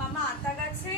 মামা আতা গাছে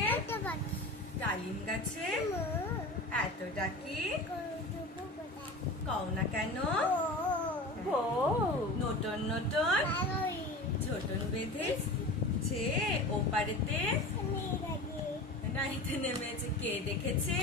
ডালিম গাছে এত ডাকি কও না কেন নতুন নতুন ঝোটন বেঁধেছে ওপারেতে নাইতে নেমেছে কে দেখেছে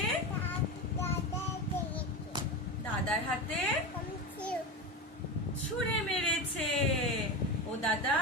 দাদার হাতে ছুঁড়ে মেরেছে ও দাদা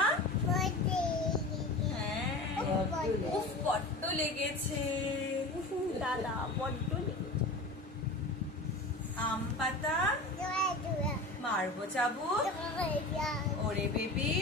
বড্ড লেগেছে দাদা বড্ড লেগেছে। আম পাতা মারবো চাবুক ওরে বেবি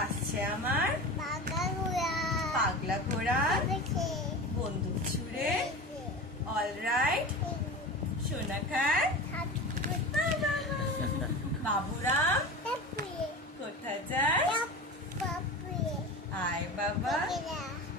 আসছে আমার পাগলা ঘোড়া বন্দুক ছুঁড়ে অলরাইট সোনা খায় বাবুরাম কোথায় যায় আয় বাবা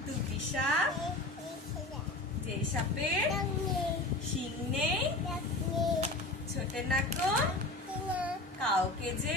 তুই সাপ যে সাপের শিং নেই ছোটে নাকো কাউকে যে